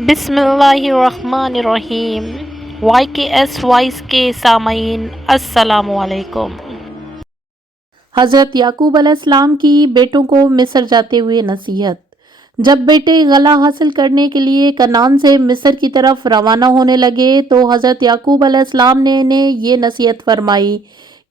بسم اللہ الرحمن الرحیم۔ وائی کے ایس وائس کے سامعین السلام علیکم۔ حضرت یعقوب علیہ السلام کی بیٹوں کو مصر جاتے ہوئے نصیحت۔ جب بیٹے غلہ حاصل کرنے کے لیے کنعان سے مصر کی طرف روانہ ہونے لگے تو حضرت یعقوب علیہ السلام نے انہیں یہ نصیحت فرمائی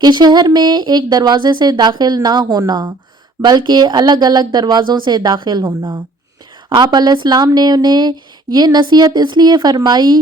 کہ شہر میں ایک دروازے سے داخل نہ ہونا بلکہ الگ الگ دروازوں سے داخل ہونا۔ آپ علیہ السلام نے انہیں یہ نصیحت اس لیے فرمائی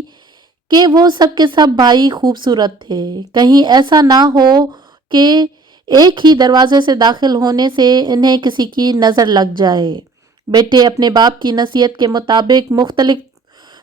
کہ وہ سب کے سب بھائی خوبصورت تھے، کہیں ایسا نہ ہو کہ ایک ہی دروازے سے داخل ہونے سے انہیں کسی کی نظر لگ جائے۔ بیٹے اپنے باپ کی نصیحت کے مطابق مختلف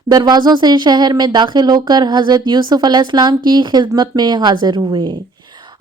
دروازوں سے شہر میں داخل ہو کر حضرت یوسف علیہ السلام کی خدمت میں حاضر ہوئے۔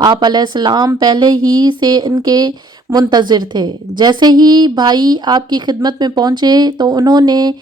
آپ علیہ السلام پہلے ہی سے ان کے منتظر تھے۔ جیسے ہی بھائی آپ کی خدمت میں پہنچے تو انہوں نے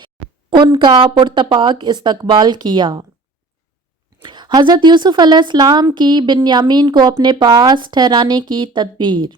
ان کا پرتپاک استقبال کیا۔ حضرت یوسف علیہ السلام کی بنیامین کو اپنے پاس ٹھہرانے کی تدبیر۔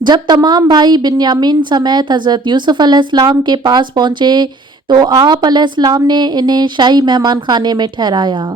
جب تمام بھائی بنیامین سمیت حضرت یوسف علیہ السلام کے پاس پہنچے تو آپ علیہ السلام نے انہیں شاہی مہمان خانے میں ٹھہرایا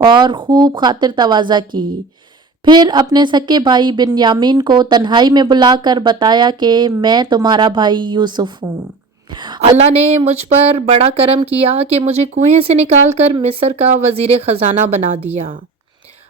اور خوب خاطر تواضع کی۔ پھر اپنے سکے بھائی بنیامین کو تنہائی میں بلا کر بتایا کہ میں تمہارا بھائی یوسف ہوں۔ اللہ نے مجھ پر بڑا کرم کیا کہ مجھے کنویں سے نکال کر مصر کا وزیر خزانہ بنا دیا۔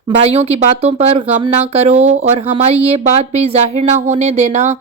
بھائیوں کی باتوں پر غم نہ کرو اور ہماری یہ بات بھی ظاہر نہ ہونے دینا۔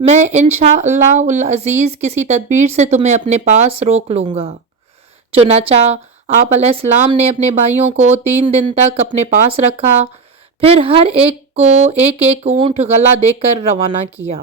میں انشاءاللہ العزیز کسی تدبیر سے تمہیں اپنے پاس روک لوں گا۔ چنانچہ آپ علیہ السلام نے اپنے بھائیوں کو 3 دن تک اپنے پاس رکھا، پھر ہر ایک کو ایک ایک اونٹ غلہ دے کر روانہ کیا۔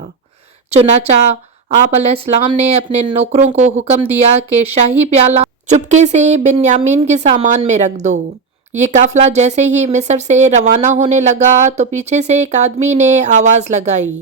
چنانچہ آپ علیہ السلام نے اپنے نوکروں کو حکم دیا کہ شاہی پیالہ چپکے سے بنیامین کے سامان میں رکھ دو۔ یہ قافلہ جیسے ہی مصر سے روانہ ہونے لگا تو پیچھے سے ایک آدمی نے آواز لگائی،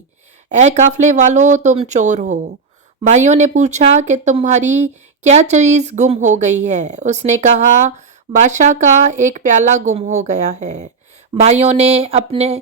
اے قافلے والو، تم چور ہو۔ بھائیوں نے پوچھا کہ تمہاری کیا چیز گم ہو گئی ہے؟ اس نے کہا، بادشاہ کا ایک پیالہ گم ہو گیا ہے۔ بھائیوں نے اپنے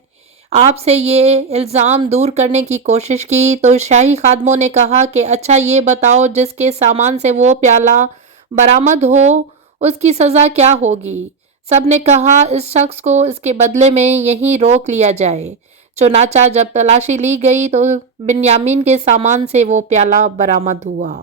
آپ سے یہ الزام دور کرنے کی کوشش کی تو شاہی خادموں نے کہا کہ اچھا یہ بتاؤ، جس کے سامان سے وہ پیالہ برآمد ہو اس کی سزا کیا ہوگی؟ سب نے کہا، اس شخص کو اس کے بدلے میں یہیں روک لیا جائے۔ چنانچہ جب تلاشی لی گئی تو بنیامین کے سامان سے وہ پیالہ برآمد ہوا۔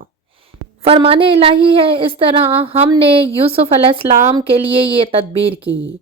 فرمان الہی ہے، اس طرح ہم نے یوسف علیہ السلام کے لیے یہ تدبیر کی۔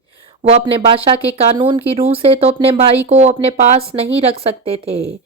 وہ اپنے بادشاہ کے قانون کی روح سے تو اپنے بھائی کو اپنے پاس نہیں رکھ سکتے تھے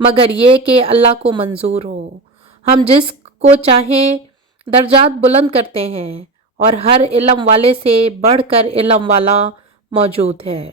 مگر یہ کہ اللہ کو منظور ہو۔ ہم جس کو چاہیں درجات بلند کرتے ہیں اور ہر علم والے سے بڑھ کر علم والا موجود ہے۔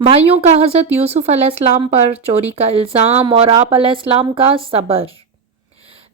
بھائیوں کا حضرت یوسف علیہ السلام پر چوری کا الزام اور آپ علیہ السلام کا صبر۔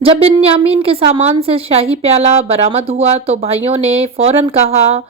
جب بنیامین کے سامان سے شاہی پیالہ برآمد ہوا تو بھائیوں نے فوراً کہا،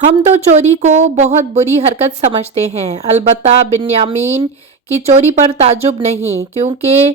ہم تو چوری کو بہت بری حرکت سمجھتے ہیں، البتہ بنیامین کی چوری پر تعجب نہیں، کیونکہ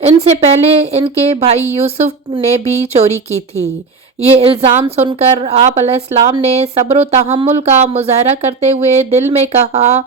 ان سے پہلے ان کے بھائی یوسف نے بھی چوری کی تھی۔ یہ الزام سن کر آپ علیہ السلام نے صبر و تحمل کا مظاہرہ کرتے ہوئے دل میں کہا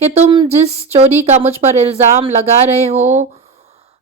کہ تم جس چوری کا مجھ پر الزام لگا رہے ہو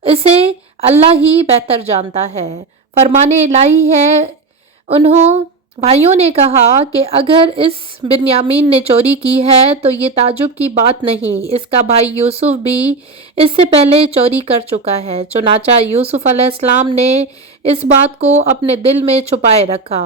اسے اللہ ہی بہتر جانتا ہے۔ فرمان الہی ہے۔ بھائیوں نے کہا کہ اگر اس بنیامین نے چوری کی ہے تو یہ تعجب کی بات نہیں، اس کا بھائی یوسف بھی اس سے پہلے چوری کر چکا ہے۔ چنانچہ یوسف علیہ السلام نے اس بات کو اپنے دل میں چھپائے رکھا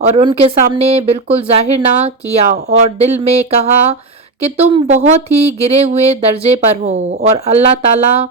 اور ان کے سامنے بالکل ظاہر نہ کیا اور دل میں کہا کہ تم بہت ہی گرے ہوئے درجے پر ہو اور اللہ تعالیٰ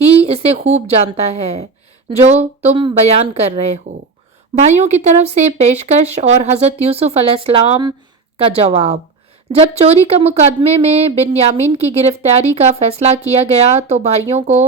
ہی اسے خوب جانتا ہے جو تم بیان کر رہے ہو۔ بھائیوں کی طرف سے پیشکش اور حضرت یوسف علیہ السلام کا جواب۔ جب چوری کا مقدمے میں بنیامین کی گرفتاری کا فیصلہ کیا گیا تو بھائیوں کو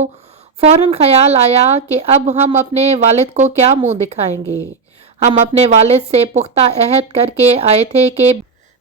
فوراً خیال آیا کہ اب ہم اپنے والد کو کیا منہ دکھائیں گے۔ ہم اپنے والد سے پختہ عہد کر کے آئے تھے کہ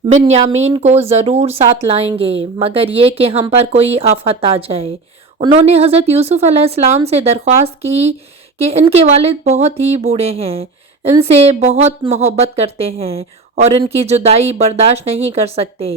بنیامین کو ضرور ساتھ لائیں گے مگر یہ کہ ہم پر کوئی آفت آ جائے۔ انہوں نے حضرت یوسف علیہ السلام سے درخواست کی کہ ان کے والد بہت ہی بوڑھے ہیں، ان سے بہت محبت کرتے ہیں اور ان کی جدائی برداشت نہیں کر سکتے،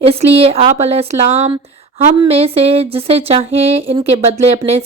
اس لیے آپ علیہ السلام ہم میں سے جسے چاہیں ان کے بدلے اپنے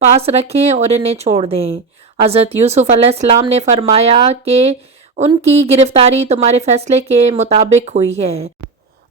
پاس رکھیں اور انہیں چھوڑ دیں۔ حضرت یوسف علیہ السلام نے فرمایا کہ ان کی گرفتاری تمہارے فیصلے کے مطابق ہوئی ہے۔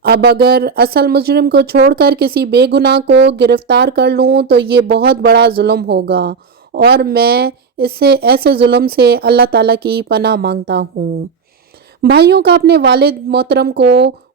اب اگر اصل مجرم کو چھوڑ کر کسی بے گناہ کو گرفتار کر لوں تو یہ بہت بڑا ظلم ہوگا، اور میں ایسے ظلم سے اللہ تعالیٰ کی پناہ مانگتا ہوں۔ بھائیوں کا اپنے والد محترم کو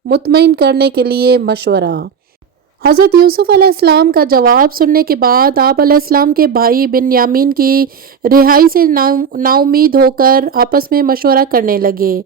مطمئن کرنے کے لیے مشورہ۔ حضرت یوسف علیہ السلام کا جواب سننے کے بعد آپ علیہ السلام کے بھائی بنیامین کی رہائی سے نا امید ہو کر آپس میں مشورہ کرنے لگے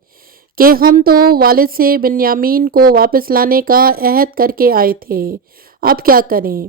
کہ ہم تو والد سے بنیامین کو واپس لانے کا عہد کر کے آئے تھے، اب کیا کریں؟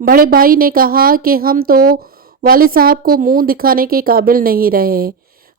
بڑے بھائی نے کہا کہ ہم تو والد صاحب کو منہ دکھانے کے قابل نہیں رہے،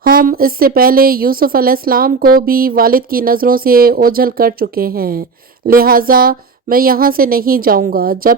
ہم اس سے پہلے یوسف علیہ السلام کو بھی والد کی نظروں سے اوجھل کر چکے ہیں، لہٰذا میں یہاں سے نہیں جاؤں گا جب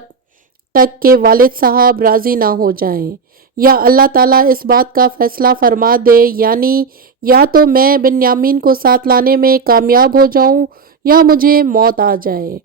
تک کہ والد صاحب راضی نہ ہو جائیں، یا اللہ تعالیٰ اس بات کا فیصلہ فرما دے، یعنی یا تو میں بنیامین کو ساتھ لانے میں کامیاب ہو جاؤں یا مجھے موت آ جائے۔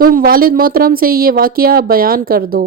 تم والد محترم سے یہ واقعہ بیان کر دو۔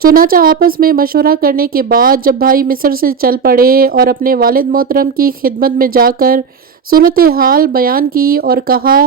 چنانچہ آپس میں مشورہ کرنے کے بعد جب بھائی مصر سے چل پڑے اور اپنے والد محترم کی خدمت میں جا کر صورتحال بیان کی اور کہا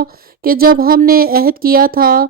کہ جب ہم نے عہد کیا تھا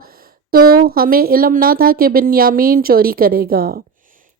تو ہمیں علم نہ تھا کہ بنیامین چوری کرے گا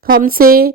ہم سے،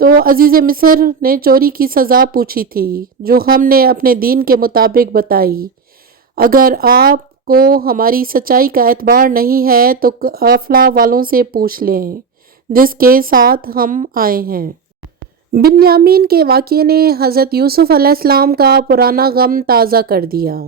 تو عزیز مصر نے چوری کی سزا پوچھی تھی جو ہم نے اپنے دین کے مطابق بتائی۔ اگر آپ کو ہماری سچائی کا اعتبار نہیں ہے تو قافلہ والوں سے پوچھ لیں جس کے ساتھ ہم آئے ہیں۔ بنیامین کے واقعے نے حضرت یوسف علیہ السلام کا پرانا غم تازہ کر دیا۔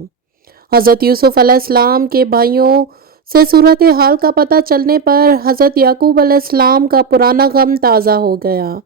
حضرت یوسف علیہ السلام کے بھائیوں سے صورتحال کا پتہ چلنے پر حضرت یعقوب علیہ السلام کا پرانا غم تازہ ہو گیا۔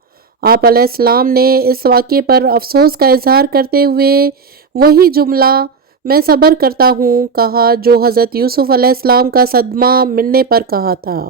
آپ علیہ السلام نے اس واقعے پر افسوس کا اظہار کرتے ہوئے وہی جملہ میں صبر کرتا ہوں کہا جو حضرت یوسف علیہ السلام کا صدمہ ملنے پر کہا تھا،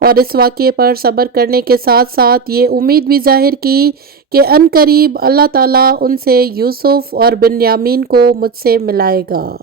اور اس واقعے پر صبر کرنے کے ساتھ ساتھ یہ امید بھی ظاہر کی کہ ان قریب اللہ تعالیٰ ان سے یوسف اور بنیامین کو مجھ سے ملائے گا۔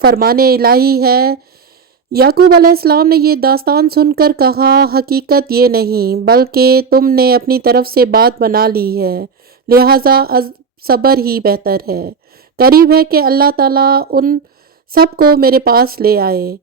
فرمان الہی ہے۔ یعقوب علیہ السلام نے یہ داستان سن کر کہا، حقیقت یہ نہیں بلکہ تم نے اپنی طرف سے بات بنا لی ہے، لہٰذا صبر ہی بہتر ہے۔ قریب ہے کہ اللہ تعالیٰ ان سب کو میرے پاس لے آئے،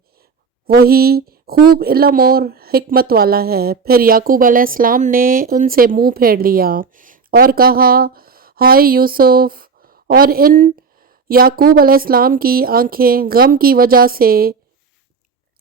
وہی خوب علم اور حکمت والا ہے۔ پھر یعقوب علیہ السلام نے ان سے منہ پھیر لیا اور کہا، ہائے یوسف! اور ان یعقوب علیہ السلام کی آنکھیں غم کی وجہ سے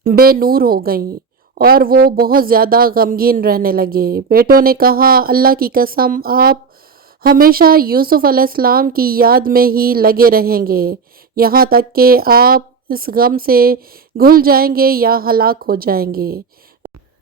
بے نور ہو گئیں اور وہ بہت زیادہ غمگین رہنے لگے۔ بیٹوں نے کہا، اللہ کی قسم آپ ہمیشہ یوسف علیہ السلام کی یاد میں ہی لگے رہیں گے یہاں تک کہ آپ اس غم سے گھل جائیں گے یا ہلاک ہو جائیں گے۔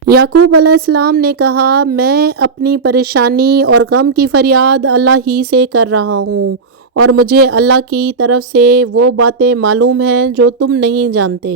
یعقوب علیہ السلام نے کہا، میں اپنی پریشانی اور غم کی فریاد اللہ ہی سے کر رہا ہوں، اور مجھے اللہ کی طرف سے وہ باتیں معلوم ہیں جو تم نہیں جانتے۔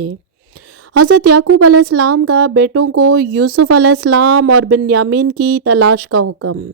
حضرت یعقوب علیہ السلام کا بیٹوں کو یوسف علیہ السلام اور بنیامین کی تلاش کا حکم۔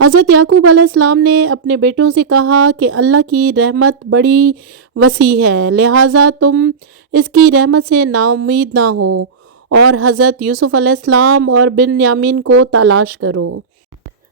حضرت یعقوب علیہ السلام نے اپنے بیٹوں سے کہا کہ اللہ کی رحمت بڑی وسیع ہے، لہٰذا تم اس کی رحمت سے نا امید نہ ہو اور حضرت یوسف علیہ السلام اور بنیامین کو تلاش کرو۔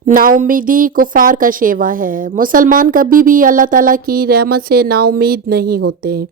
نا امیدی کفار کا شیوا ہے، مسلمان کبھی بھی اللہ تعالیٰ کی رحمت سے نا امید نہیں ہوتے۔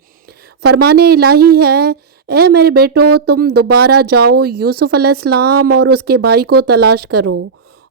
فرمان الہی ہے، اے میرے بیٹو، تم دوبارہ جاؤ، یوسف علیہ السلام اور اس کے بھائی کو تلاش کرو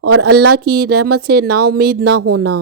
اور اللہ کی رحمت سے نا امید نہ ہونا،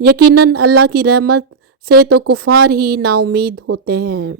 یقیناً اللہ کی رحمت سے تو کفار ہی نا امید ہوتے ہیں۔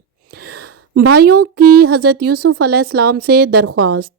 بھائیوں کی حضرت یوسف علیہ السلام سے درخواست۔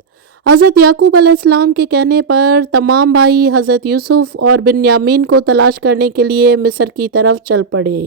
حضرت یعقوب علیہ السلام کے کہنے پر تمام بھائی حضرت یوسف اور بنیامین کو تلاش کرنے کے لیے مصر کی طرف چل پڑے۔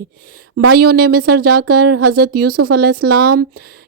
بھائیوں نے مصر جا کر حضرت یوسف علیہ السلام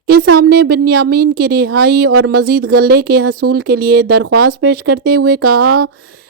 کے سامنے بنیامین کی رہائی اور مزید غلے کے حصول کے لیے درخواست پیش کرتے ہوئے کہا،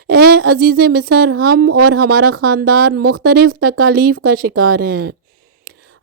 اے عزیز مصر، ہم اور ہمارا خاندان مختلف تکالیف کا شکار ہیں۔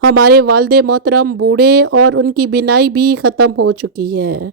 ہمارے والد محترم بوڑھے اور ان کی بینائی بھی ختم ہو چکی ہے،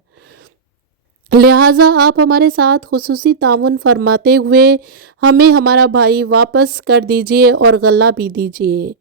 لہٰذا آپ ہمارے ساتھ خصوصی تعاون فرماتے ہوئے ہمیں ہمارا بھائی واپس کر دیجیے اور غلہ بھی دیجیے۔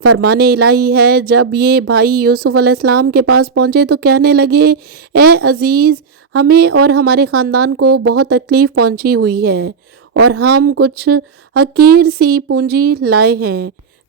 فرمان الہی ہے، جب یہ بھائی یوسف علیہ السلام کے پاس پہنچے تو کہنے لگے، اے عزیز، ہمیں اور ہمارے خاندان کو بہت تکلیف پہنچی ہوئی ہے اور ہم کچھ حقیر سی پونجی لائے ہیں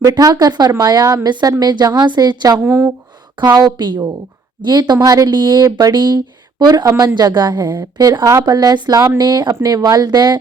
بٹھا کر فرمایا مصر میں جہاں سے چاہوں کھاؤ پیو، یہ تمہارے لیے بڑی پرامن جگہ ہے۔ پھر آپ علیہ السلام نے اپنے والدین،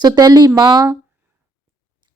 ستیلی ماں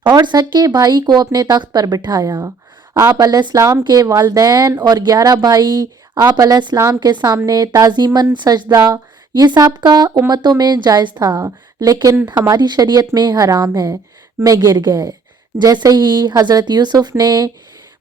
اور سکے بھائی کو اپنے تخت پر بٹھایا۔ آپ علیہ السلام کے والدین اور 11 بھائی آپ علیہ السلام کے سامنے تعظیماً سجدہ، یہ سابقہ امتوں میں جائز تھا لیکن ہماری شریعت میں حرام ہے، میں گر گئے۔ جیسے ہی حضرت یوسف نے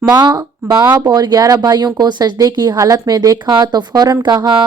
ماں، باپ اور 11 بھائیوں کو سجدے کی حالت میں دیکھا تو فوراً کہا،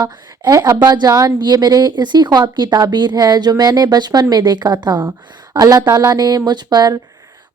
اے ابا جان، یہ میرے اسی خواب کی تعبیر ہے جو میں نے بچپن میں دیکھا تھا۔ اللہ تعالیٰ نے مجھ پر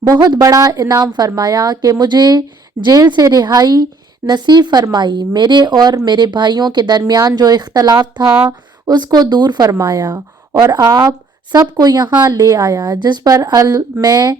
بہت بڑا انعام فرمایا کہ مجھے جیل سے رہائی نصیب فرمائی، میرے اور میرے بھائیوں کے درمیان جو اختلاف تھا اس کو دور فرمایا اور آپ سب کو یہاں لے آیا، جس پر میں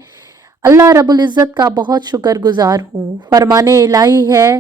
اللہ رب العزت کا بہت شکر گزار ہوں۔ فرمان الہی ہے،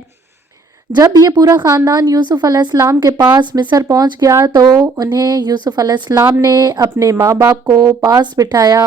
جب یہ پورا خاندان یوسف علیہ السلام کے پاس مصر پہنچ گیا تو انہیں یوسف علیہ السلام نے اپنے ماں باپ کو پاس بٹھایا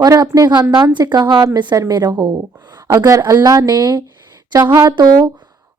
اور اپنے خاندان سے کہا مصر میں رہو، اگر اللہ نے چاہا تو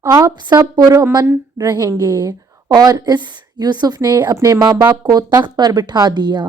آپ سب پرامن رہیں گے۔ اور اس یوسف نے اپنے ماں باپ کو تخت پر بٹھا دیا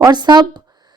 اور سب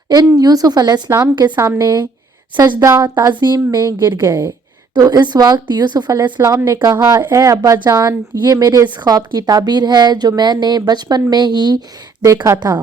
ان یوسف علیہ السلام کے سامنے سجدہ تعظیم میں گر گئے۔ تو اس وقت یوسف علیہ السلام نے کہا، اے ابا جان، یہ میرے اس خواب کی تعبیر ہے جو میں نے بچپن میں ہی دیکھا تھا،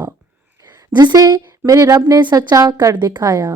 جسے میرے رب نے سچا کر دکھایا۔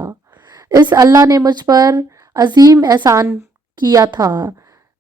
اس اللہ نے مجھ پر عظیم احسان کیا تھا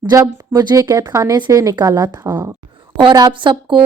جب مجھے قید خانے سے نکالا تھا اور آپ سب کو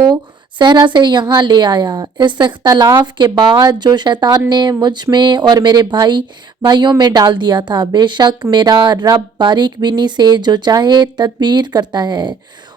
صحرا سے یہاں لے آیا۔ اس اختلاف کے بعد جو شیطان نے مجھ میں اور میرے بھائیوں میں ڈال دیا تھا، بے شک میرا رب باریک بینی سے جو چاہے تدبیر کرتا ہے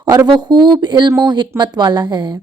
اور وہ خوب علم و حکمت والا ہے۔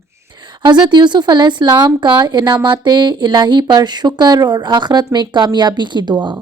حضرت یوسف علیہ السلام کا انعامات الہی پر شکر اور آخرت میں کامیابی کی دعا۔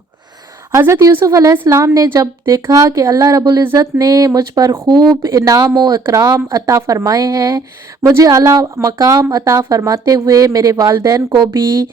حضرت یوسف علیہ السلام نے جب دیکھا کہ اللہ رب العزت نے مجھ پر خوب انعام و اکرام عطا فرمائے ہیں، مجھے اعلیٰ مقام عطا فرماتے ہوئے میرے والدین کو بھی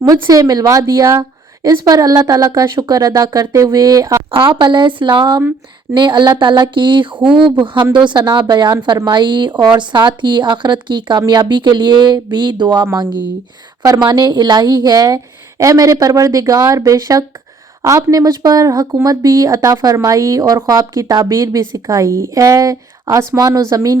مجھ سے ملوا دیا، اس پر اللہ تعالیٰ کا شکر ادا کرتے ہوئے آپ علیہ السلام نے اللہ تعالیٰ کی خوب حمد و ثنا بیان فرمائی اور ساتھ ہی آخرت کی کامیابی کے لیے بھی دعا مانگی۔ فرمان الہی ہے، اے میرے پروردگار، بے شک آپ نے مجھ پر حکومت بھی عطا فرمائی اور خواب کی تعبیر بھی سکھائی۔ اے آسمان و زمین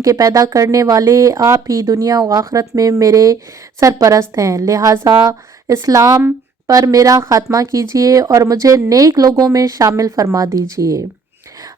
کے پیدا کرنے والے، آپ ہی دنیا و آخرت میں میرے سرپرست ہیں، لہٰذا اسلام پر میرا خاتمہ کیجیے اور مجھے نیک لوگوں میں شامل فرما دیجیے۔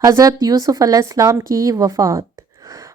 حضرت یوسف علیہ السلام کی وفات۔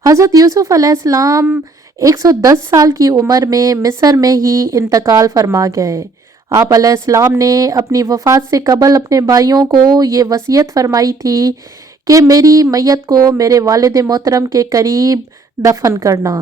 حضرت یوسف علیہ السلام 110 سال کی عمر میں مصر میں ہی انتقال فرما گئے۔ آپ علیہ السلام نے اپنی وفات سے قبل اپنے بھائیوں کو یہ وصیت فرمائی تھی کہ میری میت کو میرے والد محترم کے قریب دفن کرنا۔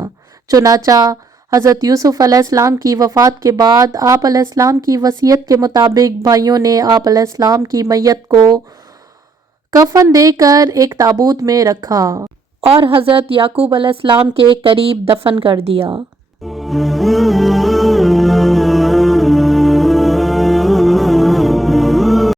چنانچہ حضرت یوسف علیہ السلام کی وفات کے بعد آپ علیہ السلام کی وصیت کے مطابق بھائیوں نے آپ علیہ السلام کی میت کو کفن دے کر ایک تابوت میں رکھا اور حضرت یعقوب علیہ السلام کے قریب دفن کر دیا۔